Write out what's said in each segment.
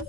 Hey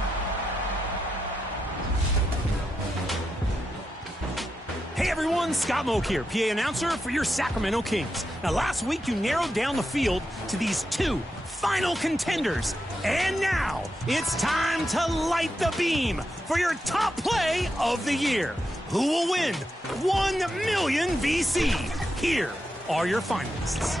everyone, Scott Moak here, PA announcer for your Sacramento Kings. Now last week you narrowed down the field to these two final contenders. And now it's time to light the beam for your top play of the year. Who will win 1 million VC? Here are your finalists.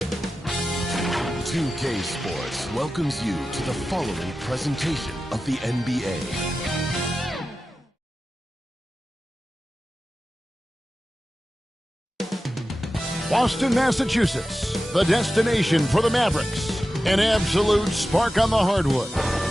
$2K Sports welcomes you to the following presentation of the NBA. Boston, Massachusetts, the destination for the Mavericks. An absolute spark on the hardwood.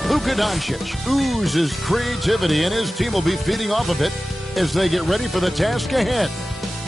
Luka Doncic oozes creativity, and his team will be feeding off of it as they get ready for the task ahead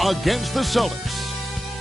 against the Celtics.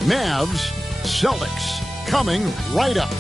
Mavs, Celtics, coming right up.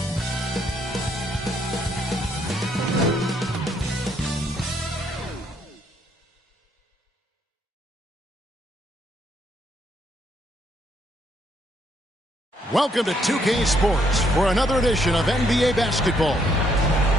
Welcome to 2K Sports for another edition of NBA basketball.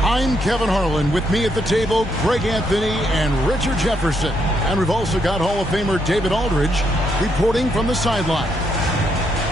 I'm Kevin Harlan. With me at the table, Greg Anthony and Richard Jefferson. And we've also got Hall of Famer David Aldridge reporting from the sideline.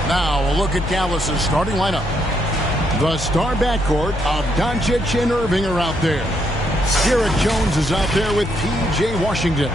Now a look at Dallas's starting lineup. The star backcourt of Doncic and Irving are out there. Garrett Jones is out there with P.J. Washington.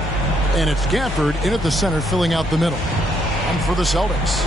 And it's Gafford in at the center filling out the middle. And for the Celtics,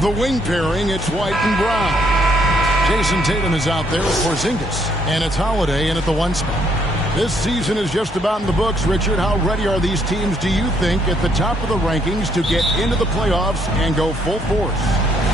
the wing pairing, it's White and Brown. Jason Tatum is out there with Porzingis, and it's Holiday in at the one spot. This season is just about in the books, Richard. How ready are these teams, do you think, at the top of the rankings to get into the playoffs and go full force?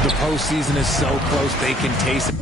The postseason is so close, they can taste it.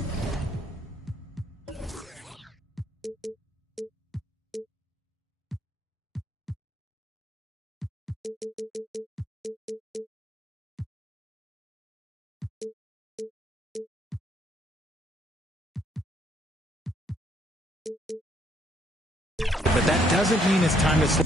But that doesn't mean it's time to slow.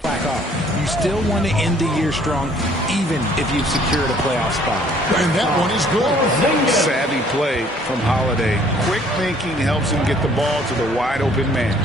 Back off. You still want to end the year strong, even if you've secured a playoff spot. And that one is good. Savvy play from Holiday. Quick thinking helps him get the ball to the wide open man.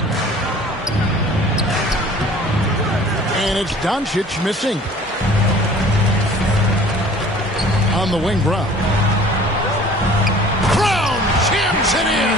And it's Doncic missing. On the wing, Brown. Brown jams it in.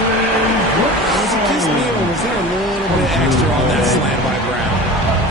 Was it just me, or was there a little bit extra on that slam by Brown?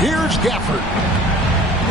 Here's Gafford.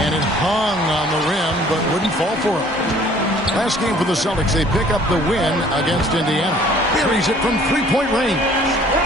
And it hung on the rim, but wouldn't fall for him. Last game for the Celtics, they pick up the win against Indiana. Buries it from three-point range.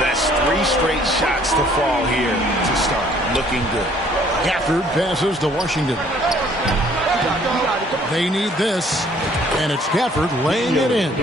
That's 3 straight shots to fall here to start. Looking good. Gafford passes to Washington. They need this, and it's Gafford laying it in.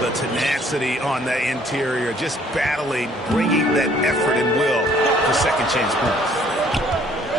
The tenacity on the interior, just battling, bringing that effort and will for second chance points.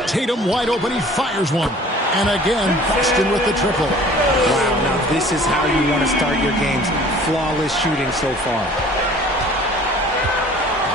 Tatum wide open, he fires one. And again, Boston with the triple. Wow, now this is how you want to start your games. Flawless shooting so far.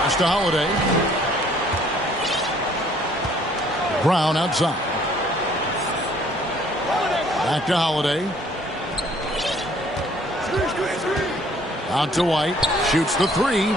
Pass to Holiday. Brown outside. Back to Holiday. Out to White. Shoots the three.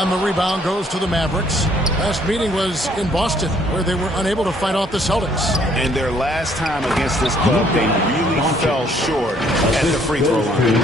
And the rebound goes to the Mavericks. Last meeting was in Boston, where they were unable to fight off the Celtics. And their last time against this club, they really fell short at the free throw line.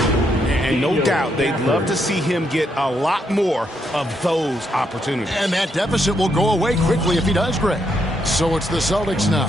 And no doubt, they'd love to see him get a lot more of those opportunities. And that deficit will go away quickly if he does, Greg. So it's the Celtics now,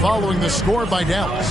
following the score by Dallas.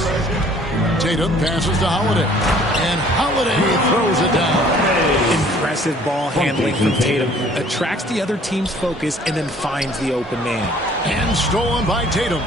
Tatum passes to Holiday, and Holiday throws it down. Impressive ball handling from Tatum. Attracts the other team's focus and then finds the open man. And stolen by Tatum.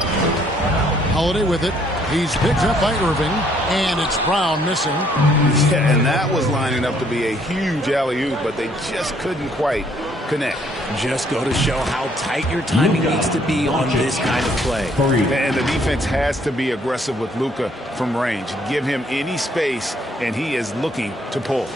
Holiday with it. He's picked up by Irving, and it's Brown missing. Yeah, and that was lining up to be a huge alley-oop, but they just couldn't quite connect. Just go to show how tight your timing needs to be on this kind of play. And the defense has to be aggressive with Luka from range. Give him any space, and he is looking to pull.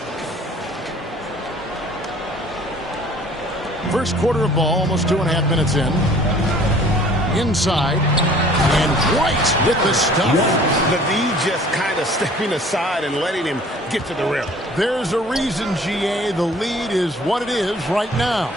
First quarter of ball, almost 2.5 minutes in. Inside, and White with the stuff. The V just kind of stepping aside and letting him get to the rim. There's a reason, GA, the lead is what it is right now.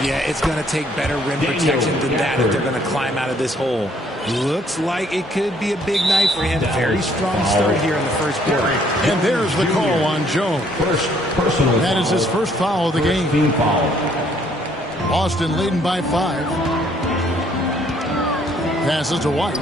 Yeah, it's going to take better rim protection than that if they're going to climb out of this hole. Looks like it could be a big night for him. Very strong start here in the first quarter. And there's the call on Jones. That is his first foul of the game. Boston leading by 5. Passes to White.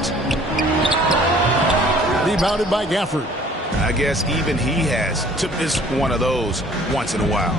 Rebounded by Gafford. I guess even he has to miss one of those once in a while.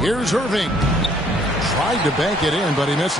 Here's Irving. Tried to bank it in, but he misses.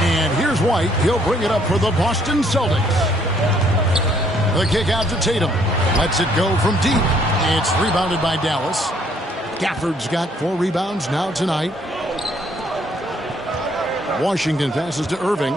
And here's White. He'll bring it up for the Boston Celtics. The kick out to Tatum. Lets it go from deep. It's rebounded by Dallas. Gafford's got 4 rebounds now tonight. Washington passes to Irving.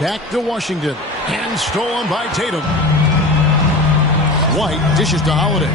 Back to Washington. And stolen by Tatum. White dishes to Holiday.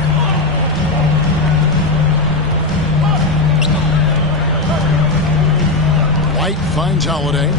White finds Holiday.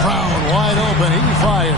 Brown wide open. He fires.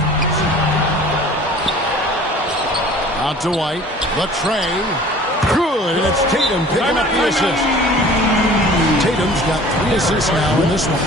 Out to White. The tray. Good. And it's Tatum picking up the assist. Tatum's got 3 assists now in this one.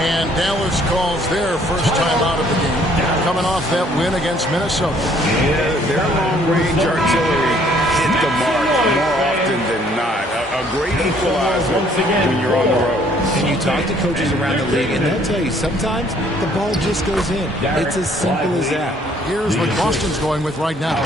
And Dallas calls their first time out of the game. Coming off that win against Minnesota. Yeah, their long-range artillery hit the mark more often than not. A great equalizer when you're on the road. And you talk to coaches around the league, and they'll tell you sometimes the ball just goes in. It's as simple as that. Here's what Boston's going with right now.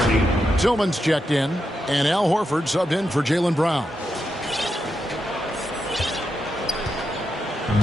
Tillman's checked in, and Al Horford subbed in for Jaylen Brown.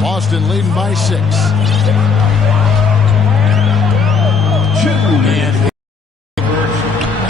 Boston leading by 6. And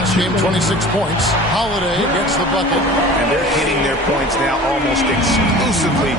this game 26 points. Holiday gets the bucket. And they're hitting their points now almost exclusively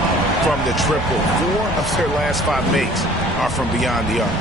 from the triple. 4 of their last 5 makes are from beyond the arc.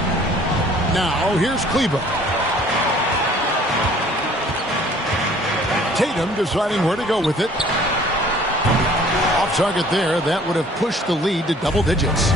Now here's Kleber. Tatum deciding where to go with it. Off target there. That would have pushed the lead to double digits.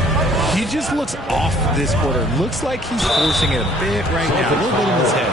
He just looks off this quarter. Looks like he's forcing it a bit right now. A little bit in his head.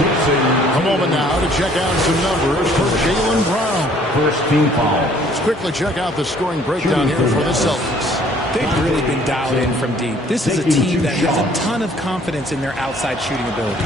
A moment now to check out some numbers for Jaylen Brown. First team foul. Let's quickly check out the scoring breakdown here for the Celtics. They've really been dialed in from deep. This is a team that has a ton of confidence in their outside shooting ability.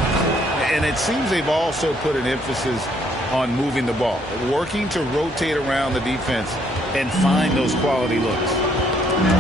And it seems they've also put an emphasis on moving the ball, working to rotate around the defense and find those quality looks.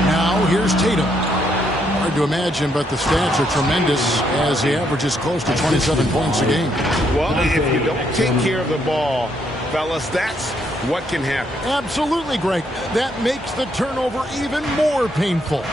Now here's Tatum. Hard to imagine, but the stats are tremendous as he averages close to 27 points a game. Well, if you don't take care of the ball, fellas, that's what can happen. Absolutely, Greg. That makes the turnover even more painful.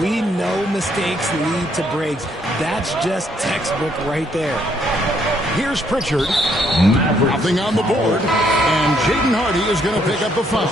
We know mistakes lead to breaks. That's just textbook right there. Here's Pritchard. Nothing on the board. And Jaden Hardy is going to pick up the foul.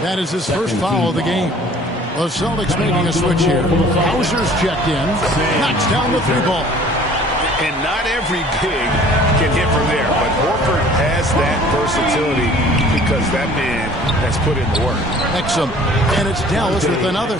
That is his first foul of the game. The Celtics making a switch here. Hauser's checked in. Knocks down the 3-ball. And not every big can hit from there, but Horford has that versatility because that man has put in the work. Exum. And it's Dallas with another.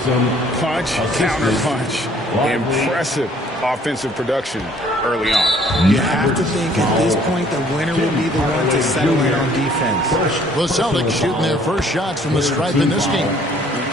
Punch, counter punch. Impressive offensive production early on. You have to think at this point the winner will be the one to settle in on defense. The Celtics shooting their first shots from the stripe in this game.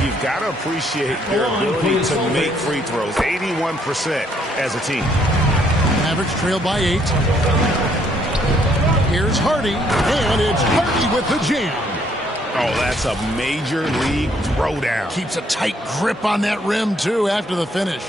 You've got to appreciate their ability to make free throws. 81% as a team. Mavericks trail by 8. Here's Hardy, and it's Hardy with the jam. Oh, that's a major league throwdown. Keeps a tight grip on that rim, too, after the finish.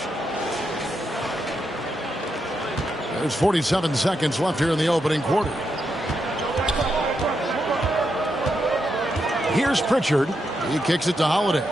There's 47 seconds left here in the opening quarter. Here's Pritchard. He kicks it to Holiday.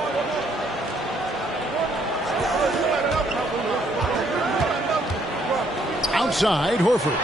Outside, Horford.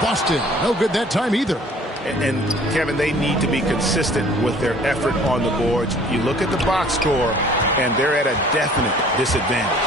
Boston, no good that time either. And Kevin, they need to be consistent with their effort on the boards. You look at the box score, and they're at a definite disadvantage.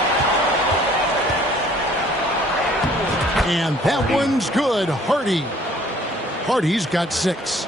And that one's good. Hardy's got 6.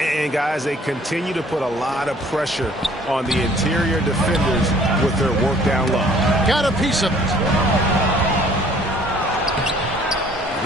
And, guys, they continue to put a lot of pressure on the interior defenders with their work down low. Got a piece of it.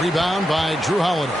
Rebound by Drew Holiday.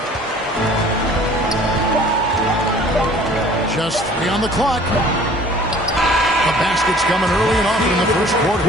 Just 3 on the clock. The basket's coming early and often in the first quarter.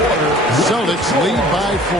Celtics lead by 4.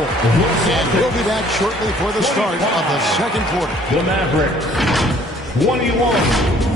And we'll be back shortly for the start of the second quarter. The Mavericks, 21.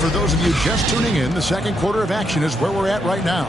For those of you just tuning in, the second quarter of action is where we're at right now.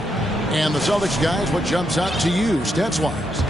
And the Celtics guys, what jumps out to you, stats-wise?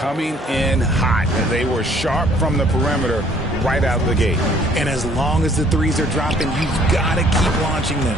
Coming in hot. They were sharp from the perimeter right out of the gate. And as long as the threes are dropping, you've got to keep launching them.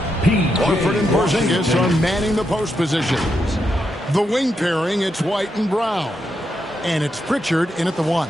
Horford and Porzingis are manning the post positions. The wing pairing, it's White and Brown. And it's Pritchard in at the 1.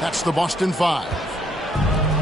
That's the Boston 5.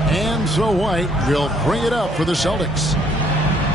And so White will bring it up for the Celtics.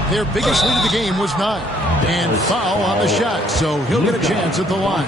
Their biggest lead of the game was 9. And foul on the shot, so he'll get a chance at the line.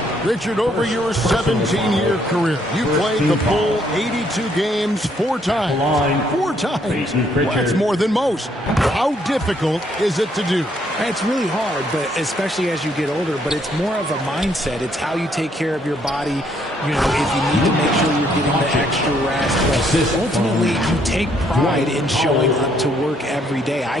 Richard, over your 17-year career, you played the full 82 games 4 times. 4 times. Well, that's more than most. How difficult is it to do? It's really hard, but especially as you get older, but it's more of a mindset. It's how you take care of your body. You know, if you need to make sure you're getting the extra rest. But ultimately, you take pride in showing up to work every day. I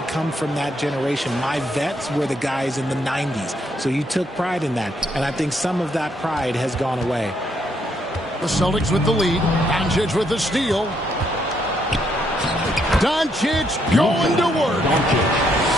come from that generation. My vets were the guys in the 90s. So you took pride in that. And I think some of that pride has gone away. The Celtics with the lead. Doncic with the steal. Doncic going to work.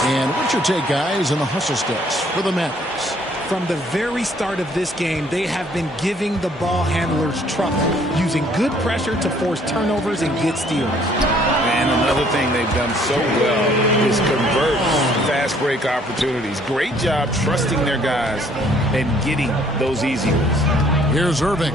And what's your take, guys, in the hustle steps for the Mavericks? From the very start of this game, they have been giving the ball handlers trouble, using good pressure to force turnovers and get steals. And another thing they've done so well is convert fast break opportunities. Great job trusting their guys and getting those easy ones. Here's Irving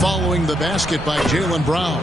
following the basket by Jaylen Brown.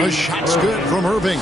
A shot's good from Irving.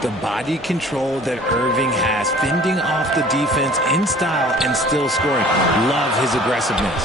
The body control that Irving has, fending off the defense in style and still scoring. Love his aggressiveness.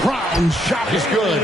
Brown's shot is good.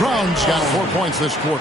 Brown's got 4 points this quarter.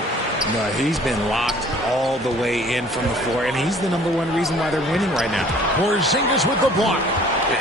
No, he's been locked all the way in from the floor, and he's the #1 reason why they're winning right now. Porzingis with the block.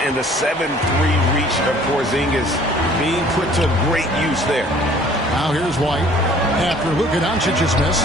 And the 7-3 reach of Porzingis being put to great use there. Now here's White after Luka Doncic's miss.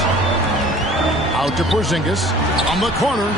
Out to Porzingis on the corner.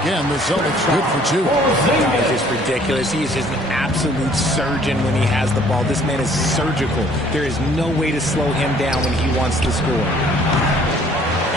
Again, the Celtics good for 2. It's just ridiculous. He is just an absolute surgeon when he has the ball. This man is surgical. There is no way to slow him down when he wants to score.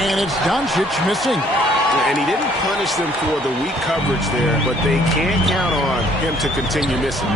And it's Doncic missing. And he didn't punish them for the weak coverage there, but they can't count on him to continue missing.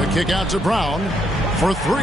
The kick out to Brown for 3.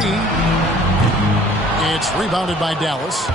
It's rebounded by Dallas.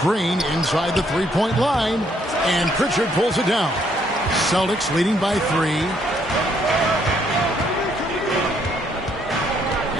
Green inside the 3-point line, and Pritchard pulls it down. Celtics leading by 3.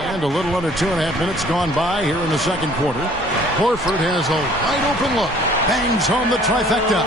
And a little under 2.5 minutes gone by here in the second quarter. Horford has a wide open look. Bangs home the trifecta.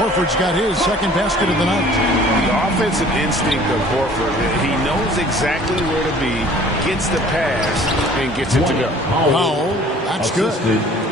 Horford's got his second basket of the night. The offensive instinct of Horford, he knows exactly where to be, gets the pass, and gets it to go. Powell, that's good.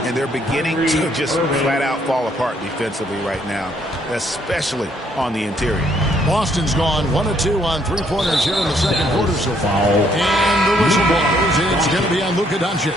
And they're beginning to just flat out fall apart defensively right now, especially on the interior. Boston's gone 1 of 2 on 3-pointers here in the second quarter so far. And the whistle blows. It's going to be on Luka Doncic.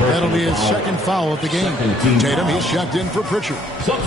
That'll be his second foul of the game. Tatum, he's checked in for Pritchard.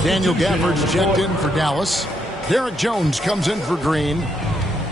Daniel Gafford's checked in for Dallas. Derek Jones comes in for Green.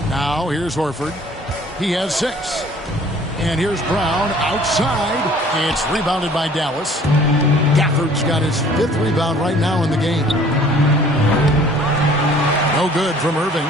Now here's Horford. He has 6. And here's Brown outside. It's rebounded by Dallas. Gafford's got his 5th rebound right now in the game. No good from Irving.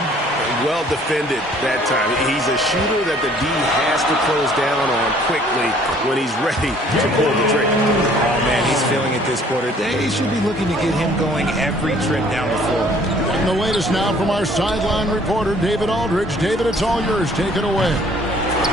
Well defended that time. He's a shooter that the D has to close down on quickly when he's ready to pull the trigger. Oh, man, he's feeling it this quarter. They should be looking to get him going every trip down the floor. And the latest now from our sideline reporter, David Aldridge. David, it's all yours. Take it away.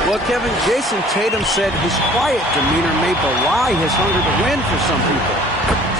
Well, Kevin, Jason Tatum said his quiet demeanor may belie his hunger to win for some people.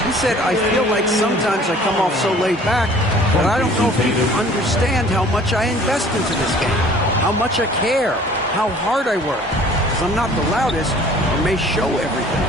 He said, I feel like sometimes I come off so laid back that I don't know if people understand how much I invest into this game, how much I care, how hard I work. Because I'm not the loudest or may show everything.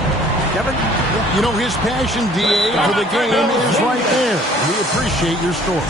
Kevin? You know, his passion, D.A., for the game is right there. We appreciate your story.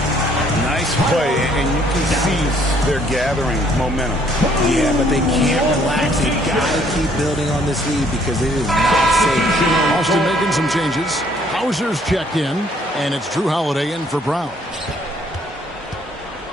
Nice play, and you can see they're gathering momentum. Yeah, but they can't relax. They've got to keep building on this lead because it is not safe. Austin making some changes. Hauser's checked in, and it's Drew Holiday in for Brown.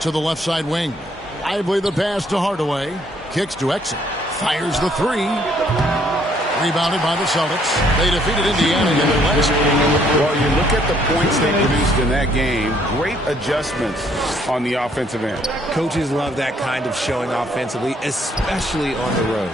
To the left side wing. Lively the pass to Hardaway. Kicks to Exum. Fires the three. Rebounded by the Celtics. They defeated Indiana in their last game. Well, you look at the points they produced in that game. Great adjustments on the offensive end. Coaches love that kind of showing offensively, especially on the road.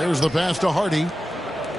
There's the pass to Hardy.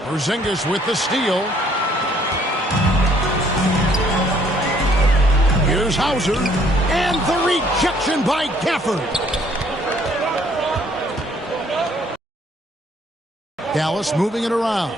Porzingis with the steal. Here's Hauser. And the rejection by Gafford. Dallas moving it around.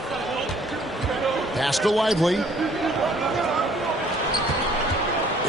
Pass to Lively.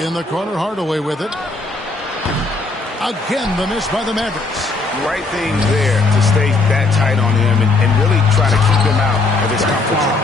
In the corner, Hardaway with it. Again, the miss by the Mavericks. Right thing there to stay that tight on him and really try to keep him out of his comfort zone.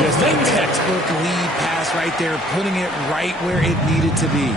Just a textbook lead pass right there, putting it right where it needed to be.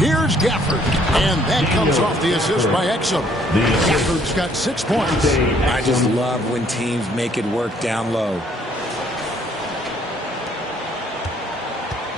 Here's Gafford, and that comes off the assist by Exum. Gafford's got 6 points. I just love when teams make it work down low.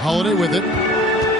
Holiday with it.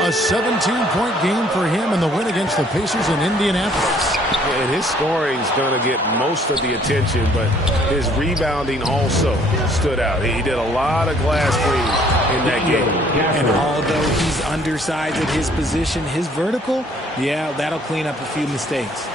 A 17-point game for him in the win against the Pacers in Indianapolis. And his scoring is going to get most of the attention, but his rebounding also stood out. He did a lot of glass cleaning in that game. And although he's undersized at his position, his vertical, yeah, that'll clean up a few mistakes.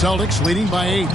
Celtics leading by 8.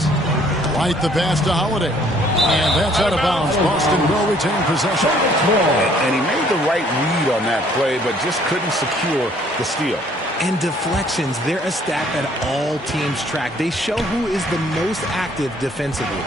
White the pass to Holiday. And that's out of bounds. Boston will retain possession. And he made the right read on that play, but just couldn't secure the steal. And deflections, they're a stat that all teams track. They show who is the most active defensively.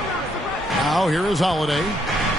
Now here is Holiday.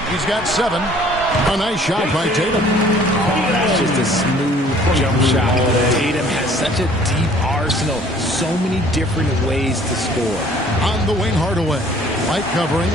He's got 7. A nice shot by Tatum. That's just a smooth jump shot. Tatum has such a deep arsenal. So many different ways to score. On the wing, Hardaway. Light covering.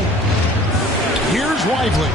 Here's Lively.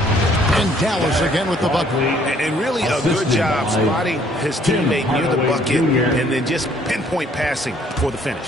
And Dallas again with the bucket. And really a good job spotting his teammate near the bucket and then just pinpoint passing for the finish.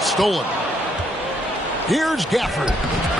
Stolen. Here's Gafford.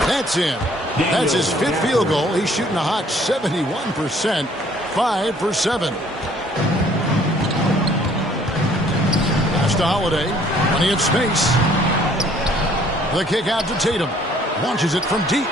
That's in. That's his 5th field goal. He's shooting a hot 71%. 5 for 7. Pass to Holiday. Plenty of space. The kick out to Tatum. Launches it from deep.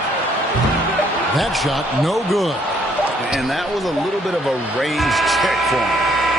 That shot, no good. And that was a little bit of a range check for him.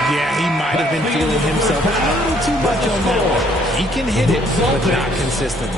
Yeah, he might have been feeling himself a little too much on that one. He can hit it, but not consistently.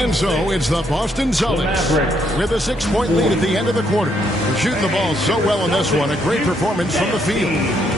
And so it's the Boston Celtics with a 6-point lead at the end of the quarter. They're shooting the ball so well in this one. A great performance from the field.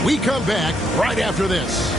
We come back right after this.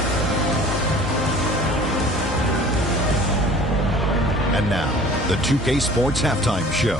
And now, the 2K Sports Halftime Show.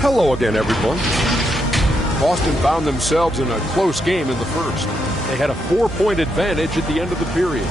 Hello again, everyone. Boston found themselves in a close game in the first. They had a 4-point advantage at the end of the period.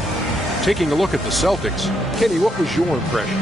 Taking a look at the Celtics, Kenny, what was your impression?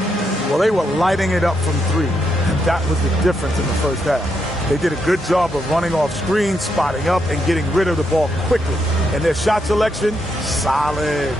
Well, they were lighting it up from 3, and that was the difference in the first half. They did a good job of running off screens, spotting up, and getting rid of the ball quickly. And their shot selection, solid.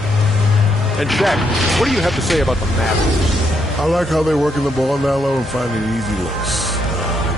And Shaq, what do you have to say about the Mavericks? I like how they're working the ball down low and finding easy looks.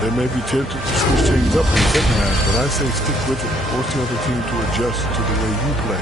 They may be tempted to switch things up in the second half, but I say stick with it. Force the other team to adjust to the way you play.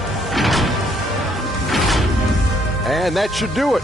And that should do it.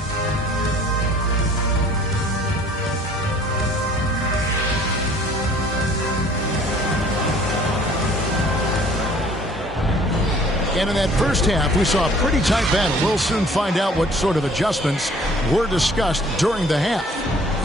And in that first half, we saw a pretty tight battle. We'll soon find out what sort of adjustments were discussed during the half.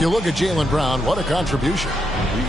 You look at Jaylen Brown, what a contribution.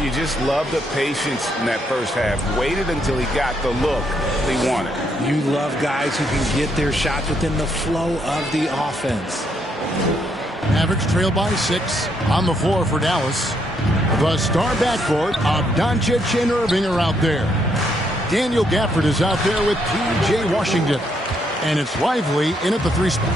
You just love the patience in that first half. Waited until he got the look he wanted. You love guys who can get their shots within the flow of the offense. Mavericks trail by 6 on the floor for Dallas. The star backcourt of Doncic and Irving are out there. Daniel Gafford is out there with P.J. Washington. And it's Lively in at the 3 spot.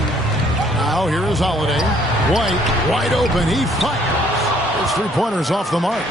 Now here is Holiday. White, wide open. He fires. His 3-pointers off the mark.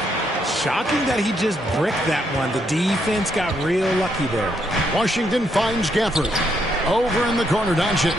Shocking that he just bricked that one. The defense got real lucky there. Washington finds Gafford. Over in the corner, Doncic.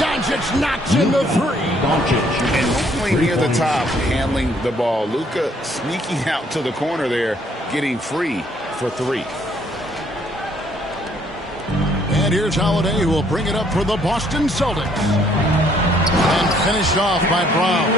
Doncic knocks in the 3. And only near the top, handling the ball. Luka sneaking out to the corner there, getting free for 3. And here's Holiday, who will bring it up for the Boston Celtics. And finished off by Brown.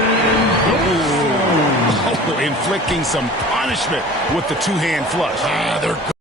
Oh, inflicting some punishment with the 2-hand flush. They're good.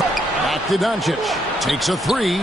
Back to Doncic. Takes a 3.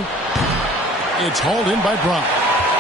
It's hauled in by Brown.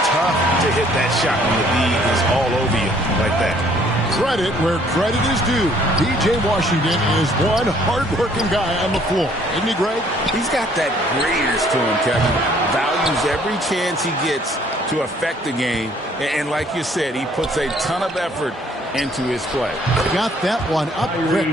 Tough to hit that shot when the lead is all over you like that. Credit where credit is due. P.J. Washington is one hard-working guy on the floor. Isn't he, Greg? He's got that greenness to him, Kevin. Values every chance he gets to affect the game. And like you said, he puts a ton of effort into his play. Got that one up quick.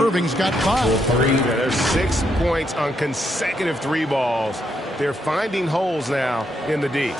Irving's got 5. There's 6 points on consecutive 3 balls. They're finding holes now in the D.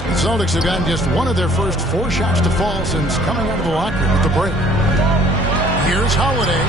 The Celtics have gotten just one of their first 4 shots to fall since coming out of the locker room at the break. Here's Holiday.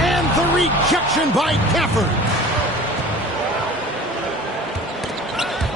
And the rejection by Gafford.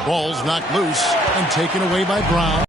Ball's knocked loose and taken away by Brown.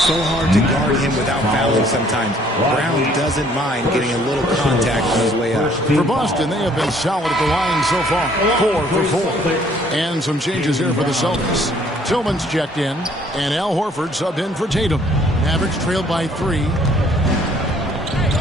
So hard to guard him without fouling sometimes. Brown doesn't mind getting a little contact on his way out. For Boston, they have been solid at the line so far. 4 for 4. And some changes here for the Celtics. Tillman's checked in, and Al Horford subbed in for Tatum. Mavericks trailed by 3.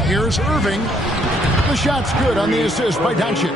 Here's Irving. The shot's good on the assist by Doncic.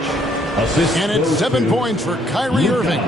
And it's 7 points for Kyrie Irving.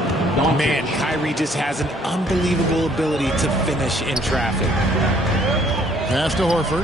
Man, Kyrie just has an unbelievable ability to finish in traffic. Pass to Horford.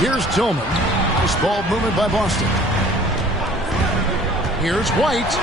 Here's Tillman. Nice ball movement by Boston. Here's White.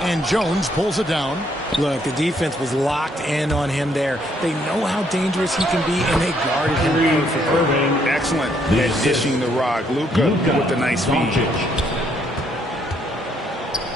And Jones pulls it down. Look, the defense was locked in on him there. They know how dangerous he can be, and they guarded him perfectly. Excellent at dishing the rock. Luka with the nice feed.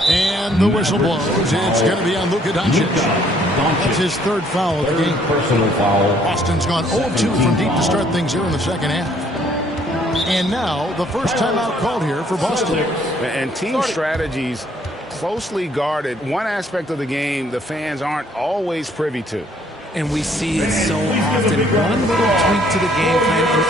And the whistle blows. It's going to be on Luka Doncic. That's his 3rd foul of the game. Personal foul. Boston's gone 0-2 from deep to start things here in the second half. And now the first timeout called here for Boston. And team strategies closely guarded. One aspect of the game the fans aren't always privy to. And we see it so often. One little tweak to the game plan and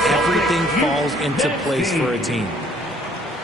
everything falls into place for a team.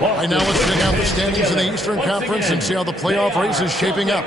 Right now, let's check out the standings in the Eastern Conference and see how the playoff race is shaping up.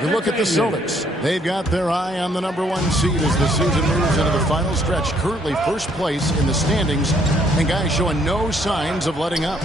You look at the Celtics. They've got their eye on the #1 seed as the season moves into the final stretch. Currently first place in the standings, and guys showing no signs of letting up.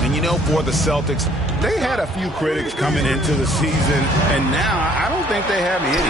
And you know, for the Celtics, they had a few critics coming into the season, and now I don't think they have any.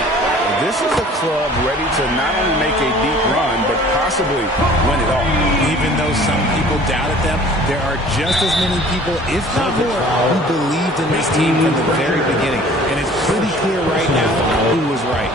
This is a club ready to not only make a deep run, but possibly win it all. Even though some people doubted them, there are just as many people, if not more, who believed in this team from the very beginning. And it's pretty clear right now who was right.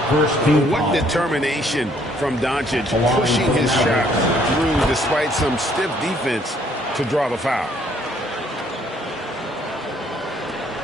What determination from Doncic, pushing his shot through despite some stiff defense to draw the foul.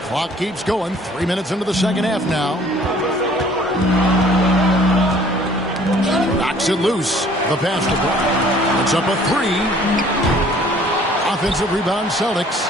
Clock keeps going. 3 minutes into the second half now. Knocks it loose. The pass to Brown. It's up a 3. Offensive rebound, Celtics.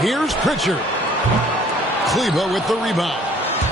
Here's Pritchard. Kleber with the rebound.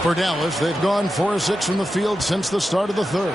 For Dallas, they've gone 4 of 6 from the field since the start of the 3rd.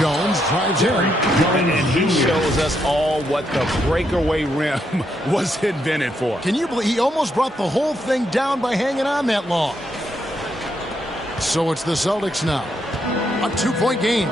Jones drives in. And he shows us all what the breakaway rim was invented for. Can you believe he almost brought the whole thing down by hanging on that long? So it's the Celtics now. A 2-point game.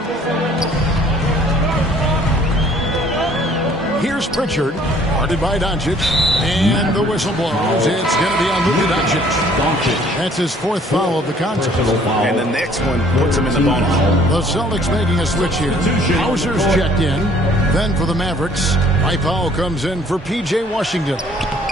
Here's Here's Pritchard, guarded by Doncic, and the whistle blows. It's going to be on Luka Doncic. That's his 4th foul of the contest. And the next one puts him in the bonus. The Celtics making a switch here. Hauser's checked in. Then for the Mavericks, Mike Powell comes in for P.J. Washington.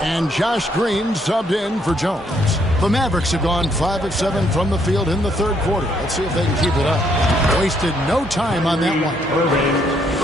And Josh Green subbed in for Jones. The Mavericks have gone 5 of 7 from the field in the 3rd quarter. Let's see if they can keep it up. Wasted no time on that one.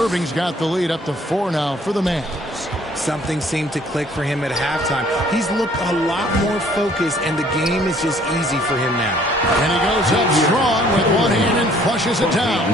Irving's got the lead up to 4 now for the Mavs. Something seemed to click for him at halftime. He's looked a lot more focused, and the game is just easy for him now. And he goes up strong with one hand and flushes it down.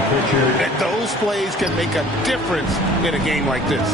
And those plays can make a difference in a game like this.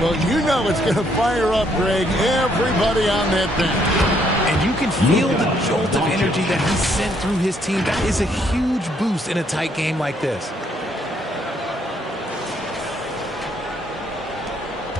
Well, you know it's going to fire up, Greg, everybody on that bench. And you can feel the jolt of energy that he sent through his team. That is a huge boost in a tight game like this.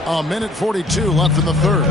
A minute 42 left in the 3rd.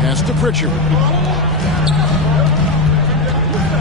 Pass to Pritchard.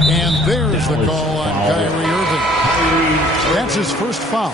And there's the call on Kyrie Irving. That's his 1st foul.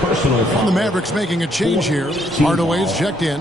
Personal foul. And the Mavericks making a change here. Hardaway's checked in.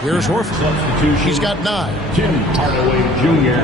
Here's Horford. He's got 9. Tim Hardaway Jr.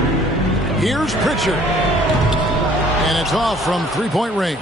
Here's Pritchard. And it's off from 3-point range.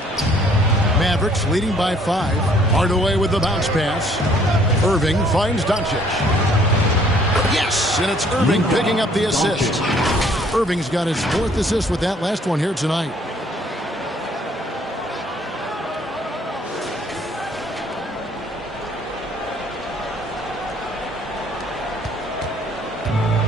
Mavericks leading by 5. Hardaway with the bounce pass. Irving finds Doncic. Yes, and it's Irving picking up the assist. Irving's got his 4th assist with that last one here tonight.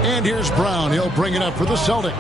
And here's Brown. He'll bring it up for the Celtics.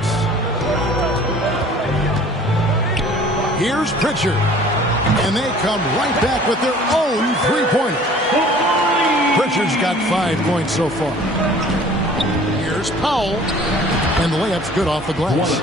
Here's Pritchard. And they come right back with their own 3-pointer. Pritchard's got 5 points so far. Here's Powell. And the layup's good off the glass.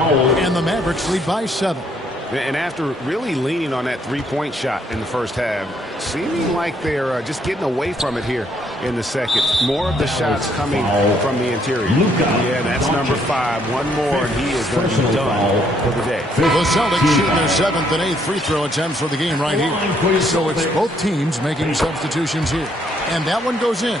And the Mavericks lead by 7. And after really leaning on that 3-point shot in the first half, seeming like they're just getting away from it here in the second. More of the shots coming from the interior. Yeah, that's number 5. One more, and he is going to be done for the day. The Celtics shooting their 7th and 8th free throw attempts for the game right here. So it's both teams making substitutions here. And that one goes in.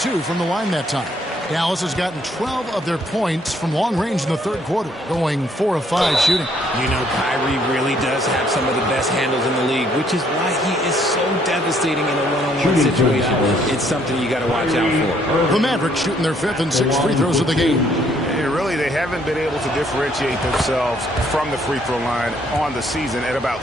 2 from the line that time. Dallas has gotten 12 of their points from long range in the 3rd quarter, going 4 of 5 shooting. You know, Kyrie really does have some of the best handles in the league, which is why he is so devastating in a one-on-one situation. It's something you got to watch out for. The Mavericks shooting their 5th and 6th free throws of the game. And really, they haven't been able to differentiate themselves from the free throw line on the season at about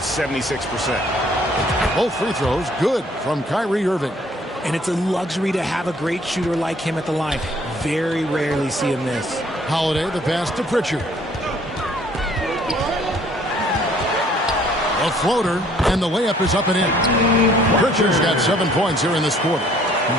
76%. Both free throws good from Kyrie Irving. And it's a luxury to have a great shooter like him at the line. Very rarely see him miss. Holiday, the pass to Pritchard. A floater, and the layup is up and in. Pritchard's got 7 points here in this quarter.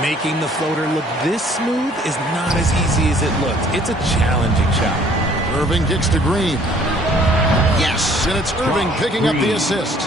Making the floater look this smooth is not as easy as it looks. It's a challenging shot. Irving kicks to Green. Yes, and it's Irving picking up the assist.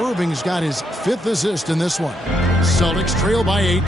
Irving's got his 5th assist in this one. Celtics trail by 8.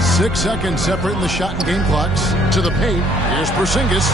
6 seconds separating the shot and game clocks. To the paint. Here's Porzingis.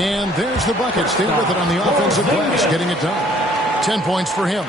And there's the bucket. Stay with it on the offensive glass, getting it done. 10 points for him.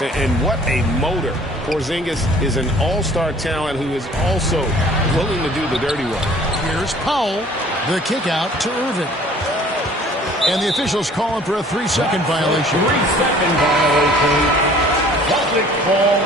And what a motor. Porzingis is an all-star talent who is also willing to do the dirty work. Here's Powell. The kick out to Irving. And the officials calling for a 3-second violation. 3-second violation. Celtic ball.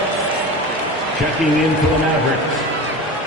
Checking in for the Mavericks.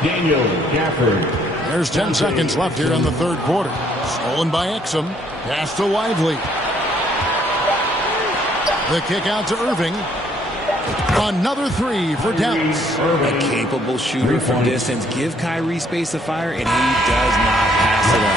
Daniel Gafford. There's 10 seconds left here in the 3rd quarter. Stolen by Exum. Pass to Lively. The kick out to Irving. Another 3 for Dallas. A capable shooter from distance. Give Kyrie space to fire, and he does not pass it up.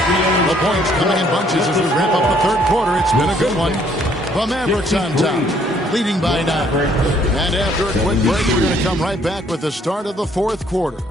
The points coming in bunches as we wrap up the 3rd quarter. It's been a good one. The Mavericks on top, leading by 9. And after a quick break, we're going to come right back with the start of the 4th quarter.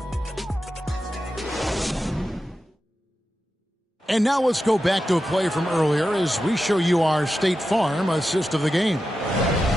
And now let's go back to a play from earlier as we show you our State Farm assist of the game.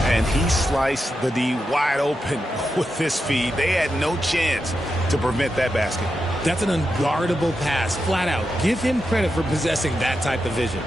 And he sliced the D wide open with this feed. They had no chance to prevent that basket. That's an unguardable pass, flat out. Give him credit for possessing that type of vision.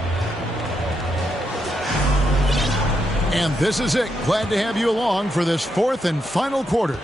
And this is it. Glad to have you along for this fourth and final quarter.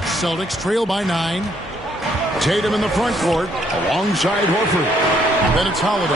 Celtics trail by 9. Tatum in the front court alongside Horford. Then it's Holiday,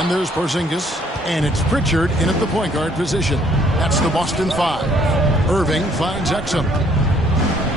and there's Porzingis, and it's Pritchard in at the point guard position. That's the Boston 5. Irving finds Exum.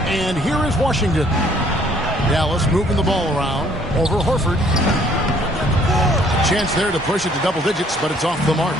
And here is Washington. Dallas moving the ball around over Horford. Chance there to push it to double digits, but it's off the mark.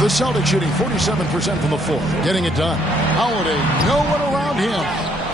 The Celtics shooting 47% from the floor, getting it done. Holiday, no one around him.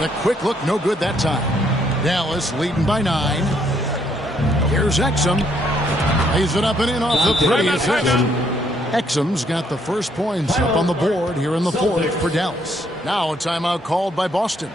The quick look, no good that time. Dallas leading by 9. Here's Exum. Lays it up and in off the pretty assist. Exum's got the first points up on the board here in the fourth for Dallas. Now a timeout called by Boston.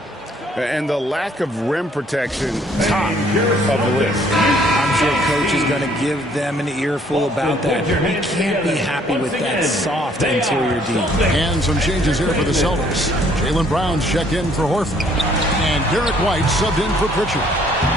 And the lack of rim protection, top of the list. I'm sure coach is going to give them an earful about that. We can't be happy with that soft interior D. And some changes here for the Celtics. Jaylen Brown's checked in for Horford. And Derek White subbed in for Pritchard.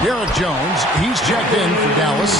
Derek Jones, he's checked in for Dallas.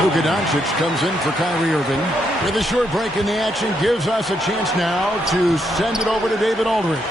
Luka Doncic comes in for Kyrie Irving. With a short break in the action, gives us a chance now to send it over to David Aldridge.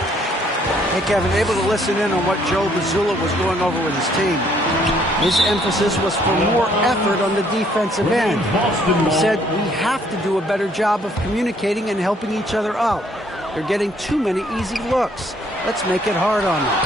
Hey, Kevin, able to listen in on what Joe Mazzulla was going over with his team. His emphasis was for more effort on the defensive end. He said, we have to do a better job of communicating and helping each other out. They're getting too many easy looks. Let's make it hard on them.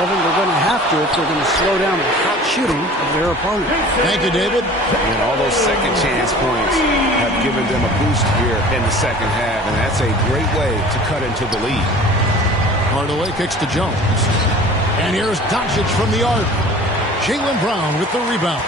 Kevin, they're going to have to if they're going to slow down the hot shooting of their opponent. Thank you, David. And all those second chance points have given them a boost here in the second half, and that's a great way to cut into the lead. Hardaway kicks to Jones. And here's Doncic from the arc. Jaylen Brown with the rebound.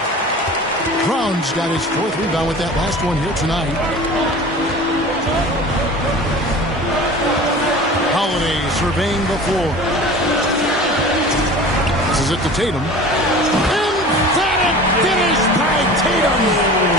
Brown's got his fourth rebound with that last one here tonight. Holiday surveying the floor. This is it to Tatum. Emphatic finish by Tatum.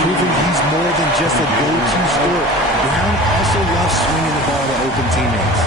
Proving he's more than just a go-to scorer. Brown also loves swinging the ball to open teammates.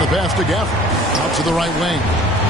The pass to Gafford. Out to the right wing.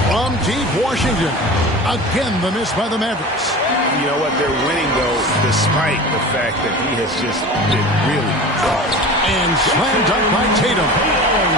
From deep Washington. Again, the miss by the Mavericks. You know what? They're winning, though, despite the fact that he has just been really tough. And slam dunk by Tatum.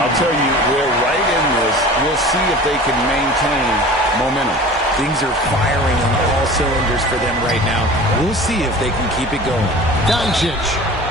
I'll tell you, we're right in this. We'll see if they can maintain momentum. Things are firing on all cylinders for them right now. We'll see if they can keep it going. Doncic.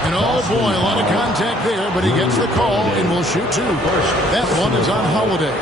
And oh boy, a lot of contact there, but he gets the call and will shoot two. That one is on Holiday.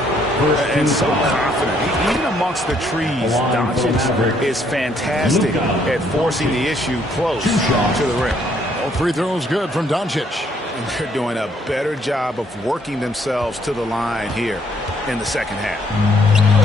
And so confident. Even amongst the trees, Doncic is fantastic at forcing the issue close to the rim. All free throws good from Doncic. And they're doing a better job of working themselves to the line here in the second half.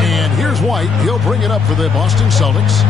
And here's White. He'll bring it up for the Boston Celtics.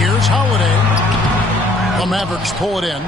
Here's Holiday. The Mavericks pull it in.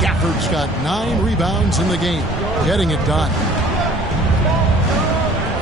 Gafford's got 9 rebounds in the game. Getting it done.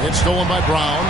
It's stolen by Brown.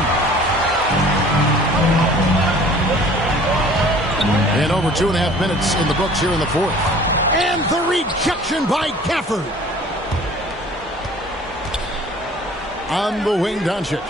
And over 2.5 minutes in the books here in the fourth. And the rejection by Gafford. On the wing, Doncic.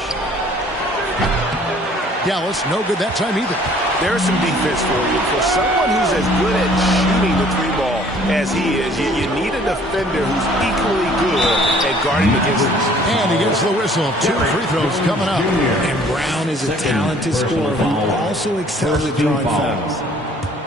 Dallas, no good that time either. There's some defense for you. For someone who's as good at shooting the three ball as he is, you need a defender who's equally good at guarding against it. And he gets the whistle. 2 free throws coming up. And Brown is a talented scorer who also excels at drawing fouls.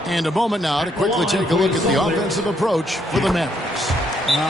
And a moment now to quickly take a look at the offensive approach for the Mavericks.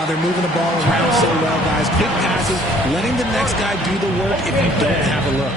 They're moving the ball around so well, guys. Quick passes, letting the next guy do the work if you don't have a look.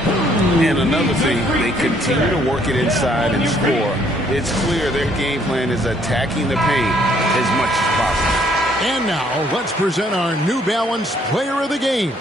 And another thing, they continue to work it inside and score. It's clear their game plan is attacking the paint as much as possible. And now, let's present our New Balance Player of the Game,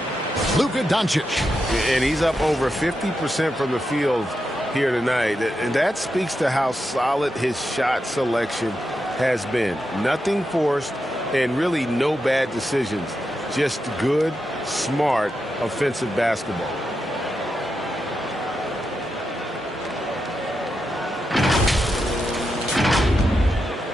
Luka Doncic. And he's up over 50% from the field here tonight. And that speaks to how solid his shot selection has been. Nothing forced. And really no bad decisions. Just good, smart, offensive basketball.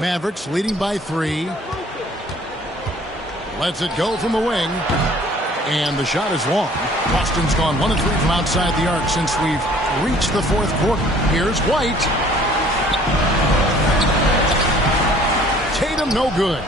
Mavericks leading by 3. Lets it go from the wing. And the shot is long. Boston's gone 1 of 3 from outside the arc since we've reached the fourth quarter. Here's White. Tatum no good.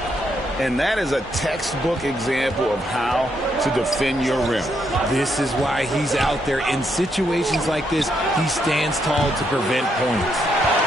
And that is a textbook example of how to defend your rim. This is why he's out there. In situations like this, he stands tall to prevent points.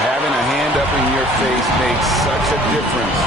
Having a hand up in your face makes such a difference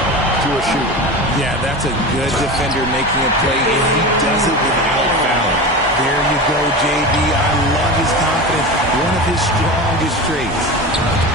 to a shooter. Yeah, that's a good defender making a play, and he does it without foul. There you go, JB. I love his confidence. One of his strongest traits.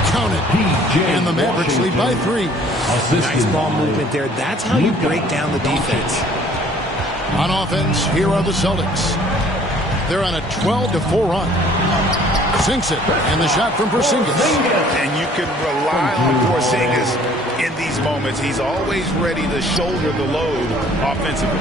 Count it. And the Mavericks lead by 3. Nice ball movement there. That's how you break down the defense. On offense, here are the Celtics. They're on a 12-4 run. Sinks it, and the shot from Porzingis. And you can rely on Porzingis in these moments. He's always ready to shoulder the load offensively.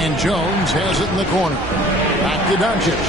And Jones has it in the corner. Back to Doncic.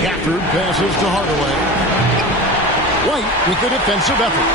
Gafford passes to Hardaway. White with the defensive effort.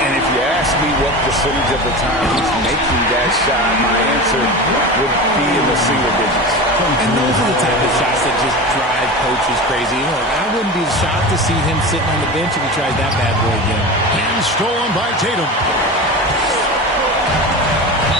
And if you ask me what percentage of the time he's making that shot, my answer would be in the single digits. And those are the type of shots that just drive coaches crazy. Look, I wouldn't be shocked to see him sitting on the bench if he tried that bad boy again. And stolen by Tatum.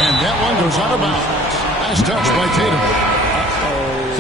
And that one goes out of bounds. Nice touch by Tatum.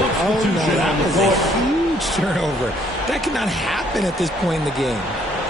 Oh no, that was a huge turnover. That could not happen at this point in the game.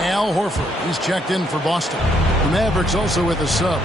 Al Horford, he's checked in for Boston. The Mavericks also with a sub.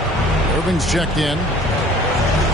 Irving's checked in.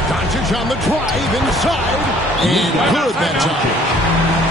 Doncic on the drive inside. And good that time.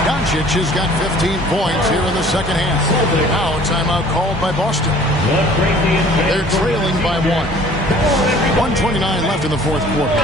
Doncic has got 15 points here in the second half. Now a timeout called by Boston. They're trailing by 1. 1:29 left in the fourth quarter.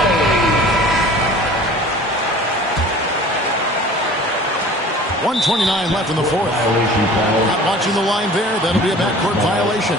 1:29 left in the fourth. Not watching the line there. That'll be a backcourt violation.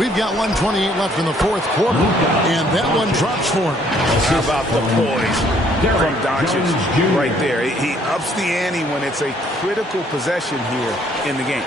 We've got 1:28 left in the fourth quarter, and that one drops for him. How about the poise from Doncic right there? He ups the ante when it's a critical possession here in the game.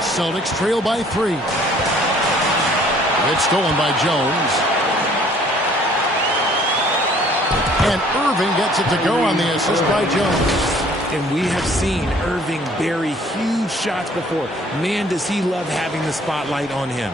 Celtics trail by 3. It's stolen by Jones. And Irving gets it to go on the assist by Jones. And we have seen Irving bury huge shots before. Man, does he love having the spotlight on him.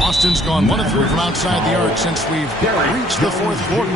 Boston's gone 1 of 3 from outside the arc since we've reached the fourth quarter.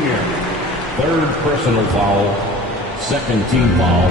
Third personal foul. Second team foul.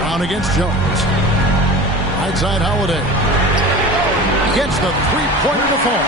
Brown against Jones. Right side Holiday. Gets the three-pointer to fall.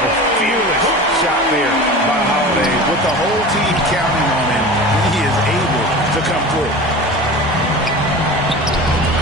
A fearless shot there by Holiday. With the whole team counting on him, he is able to come through.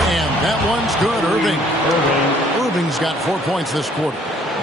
And that one's good, Irving. Irving's got 4 points this quarter.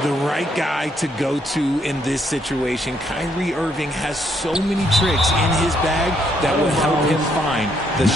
The right guy to go to in this situation. Kyrie Irving has so many tricks in his bag that will help him find the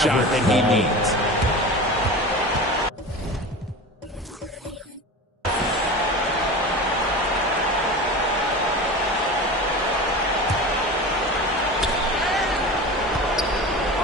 shot that he needs.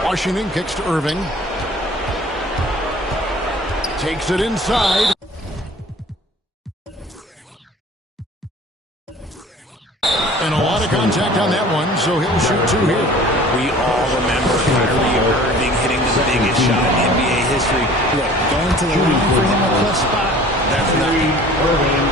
Washington kicks to Irving. Takes it inside. And a lot of contact on that one, so he'll shoot 2 here. We all remember Kyrie Irving hitting the biggest shot in NBA history. Look, going to the line for him a clutch spot, that's nothing. Irving,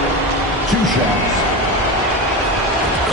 2 shots.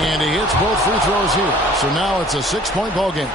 And he hits both free throws here. So now it's a 6-point ball game.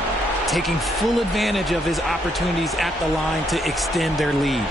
Taking full advantage of his opportunities at the line to extend their lead.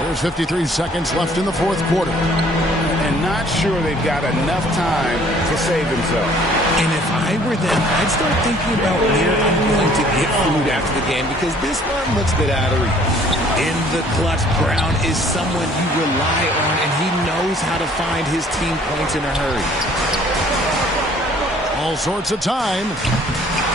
There's 53 seconds left in the fourth quarter. And not sure they've got enough time to save themselves. And if I were them, I'd start thinking about where I'm going to get food after the game because this one looks a bit out of reach. In the clutch, Brown is someone you rely on, and he knows how to find his team points in a hurry. All sorts of time.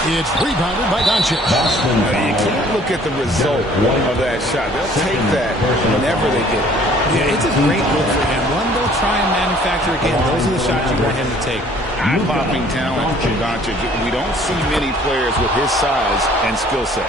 It's rebounded by Doncic. You can't look at the result of that shot. They'll take that whenever they get it. Yeah, it's a great look for him. One they'll try and manufacture again. Those are the shots you want him to take. Eye-popping talent from Doncic. We don't see many players with his size and skill set.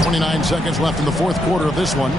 .29 seconds left in the fourth quarter of this one.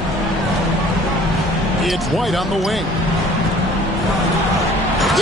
It's White on the wing.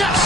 Yes!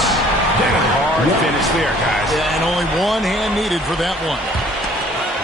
And a hard finish there, guys. Yeah, and only one hand needed for that one.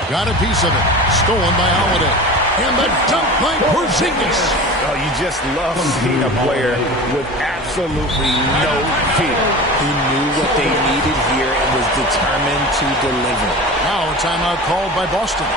Got a piece of it. Stolen by Holiday. And the dunk by Porzingis. Oh, you just love seeing a player with absolutely no fear. He knew what they needed here and was determined to deliver. Now a timeout called by Boston.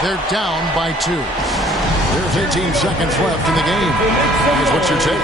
They're down by 2. There's 18 seconds left in the game. Here's what's your take?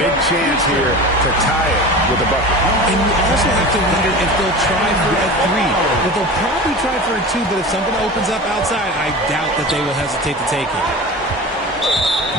Big chance here to tie it with a bucket. And you also have to wonder if they'll try for a 3. But they'll probably try for a 2, but if something opens up outside, I doubt that they will hesitate to take it.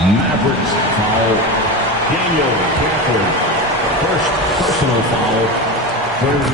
Mavericks foul. Daniel Gafford. First personal foul.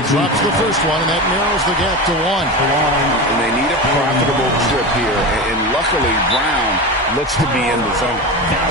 Drops the first one, and that narrows the gap to 1. And they need a profitable trip here. And luckily, Brown looks to be in the zone.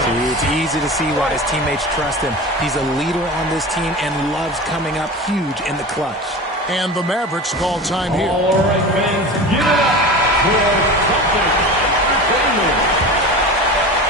See, it's easy to see why his teammates trust him. He's a leader on this team and loves coming up huge in the clutch. And the Mavericks call time here. All right, fans, give it up for Celtics Entertainment.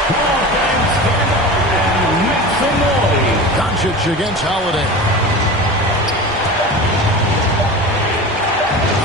Come on, fans, stand up and make some noise. Doncic against Holiday.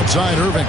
Outside Irving.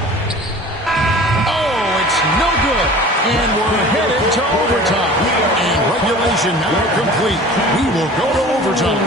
Oh, it's no good. And we're headed to overtime. And regulation now complete. We will go to overtime.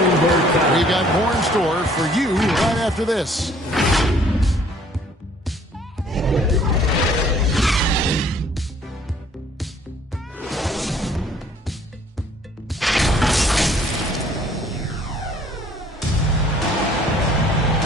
We've got more in store for you right after this.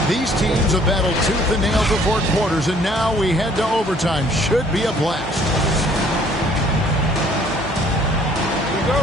These teams have battled tooth and nail for 4 quarters, and now we head to overtime. Should be a blast. Here we go.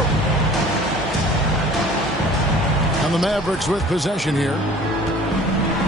And the Mavericks with possession here.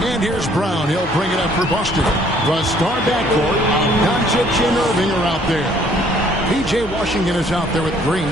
And here's Brown. He'll bring it up for Boston. The star backcourt of Doncic and Irving are out there. P.J. Washington is out there with Green,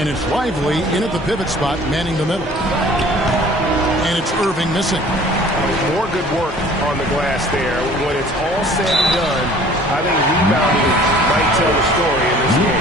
and it's Lively in at the pivot spot, manning the middle. And it's Irving missing. More good work on the glass there. When it's all said and done, I think rebounding might tell the story in this game.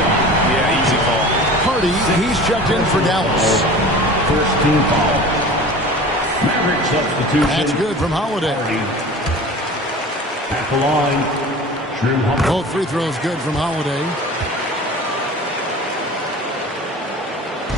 Yeah, easy call. Hardy, he's checked in for Dallas. First team foul. Maverick substitution. That's good from Holiday. At the line, Drew Holiday. Both free throws good from Holiday.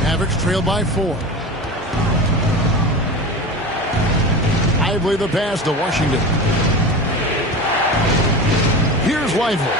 Mavericks trail by 4. Lively the pass to Washington. Here's Lively.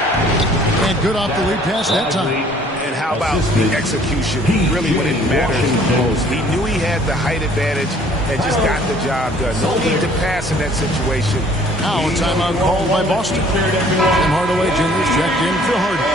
And good off the lead pass that time. And how about the execution? Really when it matters the most. He knew he had the height advantage and just got the job done. No need to pass in that situation. Now a timeout called by Boston. Tim Hardaway Jr. is checked in for Hardy.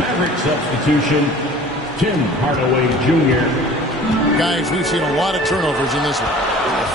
Maverick substitution, Tim Hardaway Jr. Guys, we've seen a lot of turnovers in this one.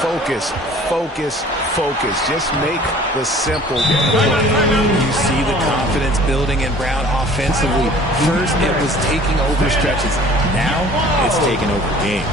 Focus, focus, focus. Just make the simple. You see the confidence building in Brown offensively. First, it was taking over stretches. Now, it's taking over games.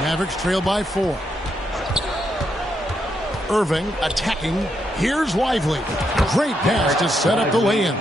Mavericks trail by 4. Irving attacking. Here's Lively. Great pass to set up the lay-in.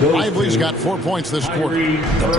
Lively's got 4 points this quarter. The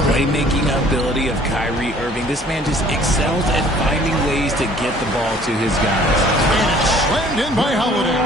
playmaking ability of Kyrie Irving. This man just excels at finding ways to get the ball to his guys. And it's slammed in by Holiday.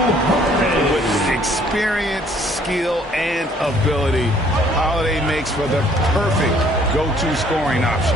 With experience, skill, and ability, Holiday makes for the perfect go-to scoring option.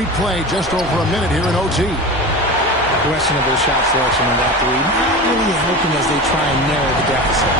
We play just over a minute here in OT. Questionable shot selection on that 3. Not really helping as they try and narrow the deficit.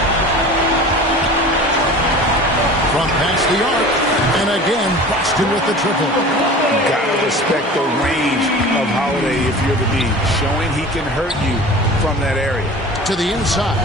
From past the arc. And again, Boston with the triple. You gotta respect the range of Holiday if you're the D. Showing he can hurt you from that area. To the inside.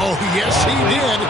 Oh, yes, he did.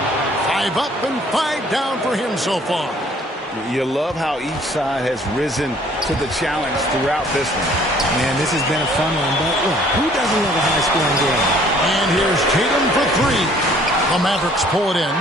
5 up and 5 down for him so far. You love how each side has risen to the challenge throughout this one. Man, this has been a fun one, but look, who doesn't love a high-scoring game? And here's Tatum for 3. The Mavericks pull it in.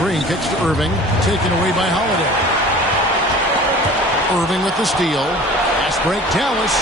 Green kicks to Irving, taken away by Holiday. Irving with the steal. Fast break, Dallas.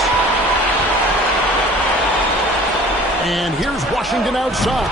And here's Washington outside.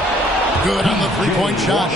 Good on the three-point shot.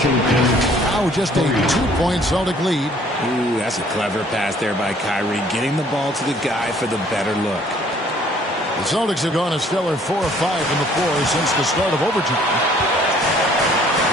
Now just a 2-point Celtic lead. Ooh, that's a clever pass there by Kyrie, getting the ball to the guy for the better look. The Celtics have gone a stellar 4 of 5 from the floor since the start of overtime.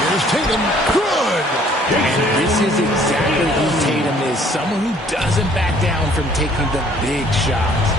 Here's Tatum. Good! And this is exactly who Tatum is, someone who doesn't back down from taking the big shots.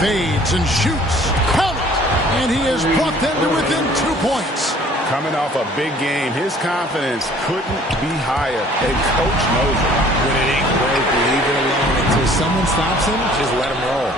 Fades and shoots. Count it! And he has brought them to within 2 points. Coming off a big game, his confidence couldn't be higher, and Coach knows it. When it ain't broke, leave it alone. Until someone stops him, just let him roll.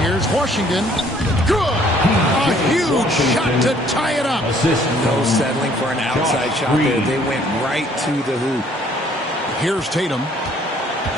Here's Washington. Good! A huge shot to tie it up. No settling for an outside shot there. They went right to the hoop. Here's Tatum.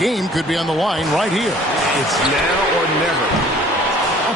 Game could be on the line right here. It's now or never.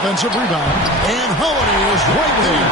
Offensive rebound. And Holiday is right there.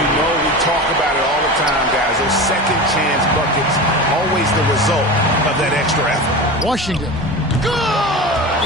You know we talk about it all the time, guys. Those second chance buckets, always the result of that extra effort. Washington. Good!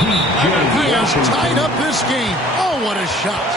He has tied up this game. Oh, what a shot.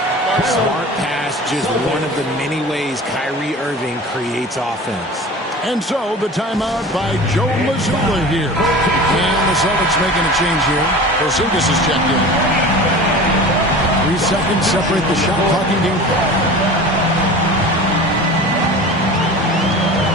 Smart pass, just one of the many ways Kyrie Irving creates offense. And so the timeout by Joe Mazzulla here. And the Celtics making a change here. Porzingis is checked in. 3 seconds separate the shot clock and game clock.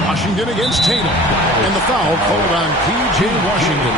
Washington against Tatum. And the foul called on P.J. Washington.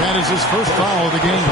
That is his first foul of the game.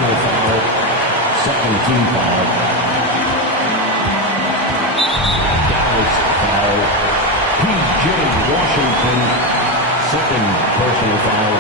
Second team foul. Dallas foul. P.J. Washington, second personal foul.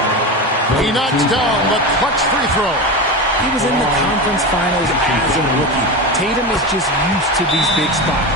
He knocks down the clutch free throw. He was in the conference finals as a rookie. Tatum is just used to these big spots.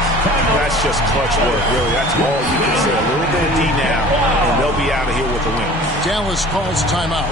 That's just clutch work, really. That's all you can say. A little bit of D now, and they'll be out of here with the win. Dallas calls timeout.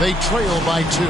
They trail by 2.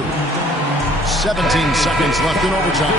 17 seconds left in overtime.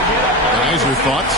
Guys, your thoughts?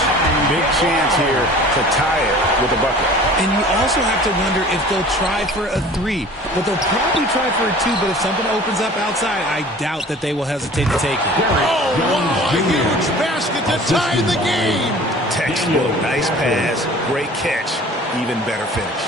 Big chance here to tie it with a bucket. And you also have to wonder if they'll try for a 3. But they'll probably try for a 2. But if something opens up outside, I doubt that they will hesitate to take it. Oh, wow, a huge basket to tie the game. Textbook, nice pass, great catch, even better finish.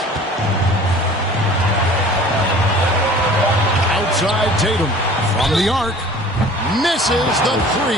Outside Tatum from the arc. Misses the 3.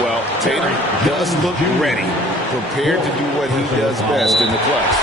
Well, Tatum does look ready, prepared to do what he does best in the clutch.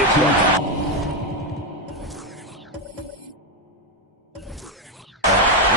Get bucket.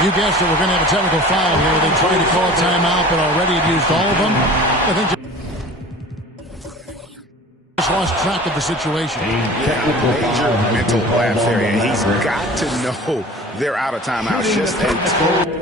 You guessed it, we're going to have a technical foul here. They tried to call a timeout, but already had used all of them. I think just lost track of the situation. Major mental lapse there, and he's got to know they're out of timeouts. Just a total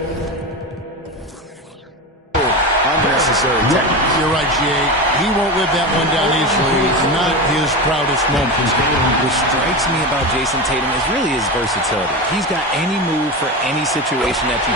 unnecessary technique. You're right, G.A. He won't live that one down easily. It's not his proudest moment. What strikes me about Jason Tatum is really his versatility. He's got any move for any situation that you...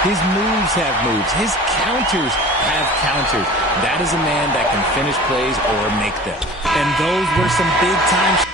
His moves have moves. His counters have counters. That is a man that can finish plays or make them. And those were some big-time shots.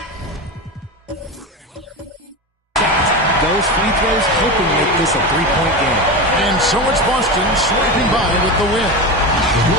Those free throws helping make this a 3-point game. And so it's Boston swiping by with the win.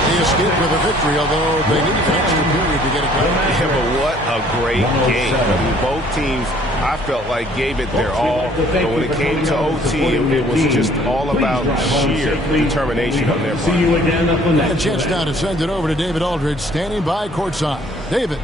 They escaped with a victory, although they needed an extra period to get it going. Yeah, but what a great game. I mean, both teams, I felt like, gave it their all. But when it came to OT, it was just all about sheer determination on their part. A chance now to send it over to David Aldridge, standing by courtside. David.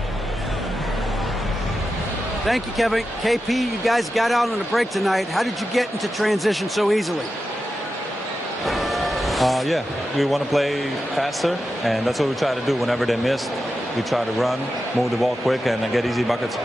Thank you, Kevin. KP, you guys got out on a break tonight. How did you get into transition so easily? Yeah, we want to play faster, and that's what we try to do whenever they miss. We try to run, move the ball quick, and get easy buckets.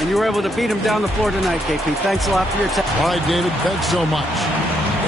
And you were able to beat them down the floor tonight, KP. Thanks a lot for your time. All right, David, thanks so much.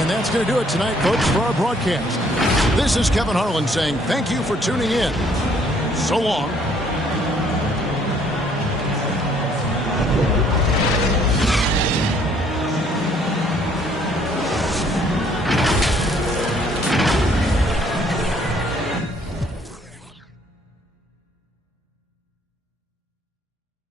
And that's going to do it tonight, folks, for our broadcast. This is Kevin Harlan saying thank you for tuning in. So long.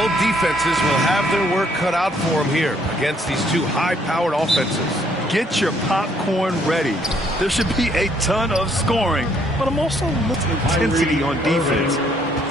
Both defenses will have their work cut out for them here against these two high-powered offenses. Get your popcorn ready. There should be a ton of scoring, but I'm also looking at intensity on defense.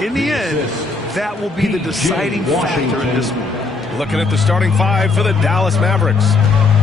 In the end, that will be the deciding factor in this one. Looking at the starting five for the Dallas Mavericks.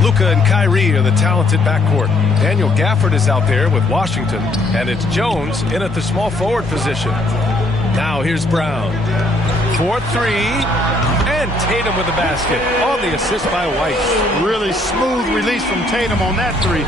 Luka and Kyrie are the talented backcourt. Daniel Gafford is out there with Washington, and it's Jones in at the small forward position. Now here's Brown. 4-3, and Tatum with the basket on the assist by White. Really smooth release from Tatum on that three.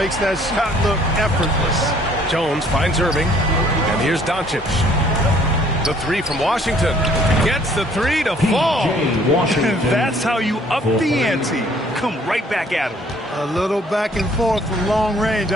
Makes that shot look effortless. Jones finds Irving, and here's Doncic. The three from Washington. Gets the three to fall. That's how you up the ante. Come right back at him. A little back and forth from long range.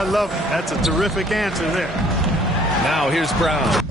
I love it. That's a terrific answer there. Now here's Brown.